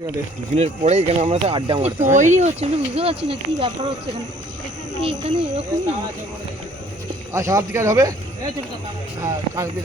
টিফিনের পরে এখানে আমরা আড্ডা মারতাম। তৈরি হচ্ছে না, বুঝতে পারছি না কি ব্যাপার হচ্ছে এখানে। এখানে এরকম আর সাত দিকে হবে। হ্যাঁ কালকে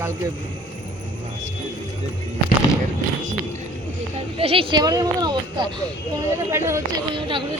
সেই সেবারের মতন অবস্থা। কোনো জায়গায় ব্যাটার হচ্ছে, কোনো জায়গায় ঠাকুরের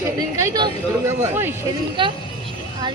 সেদিনকাই তো ওই সেদিনকা আর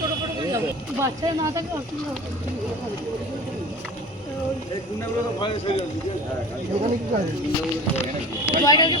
টোটো ফোটো করে যাবো। বাচ্চারা না থাকলে অসুবিধা হবে।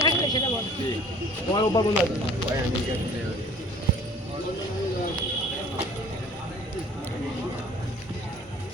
থাকবে সেটা বল।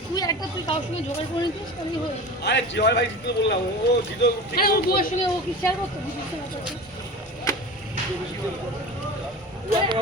তুই কারোর সঙ্গে জোগাড় করে নিতিস তাহলেই হয়ে যাবে। আরে জয় ভাই তো বললাম ও জিতো আরে ওর বউয়ের সঙ্গে ও কি শেয়ার করতো বুঝতে না করতো।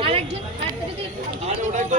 আরেকজন আরেকটা যদি আরে ওটাই তো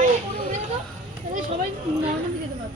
তাহলে সবাই নর্মালি যেতে পারবে।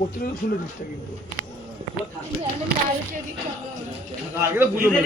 করতে শুনে দিচ্ছা কিন্তু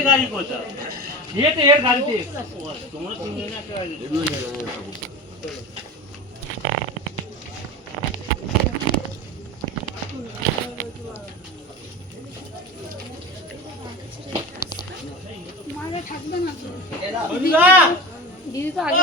গাড়ি কোথা এর গাড়িতে তোমরা তিনজন একটা মারা থাকবে না দিদি তো আগে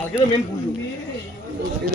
আজকে তো মেন পুজো,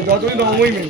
যতই না ওই মেন।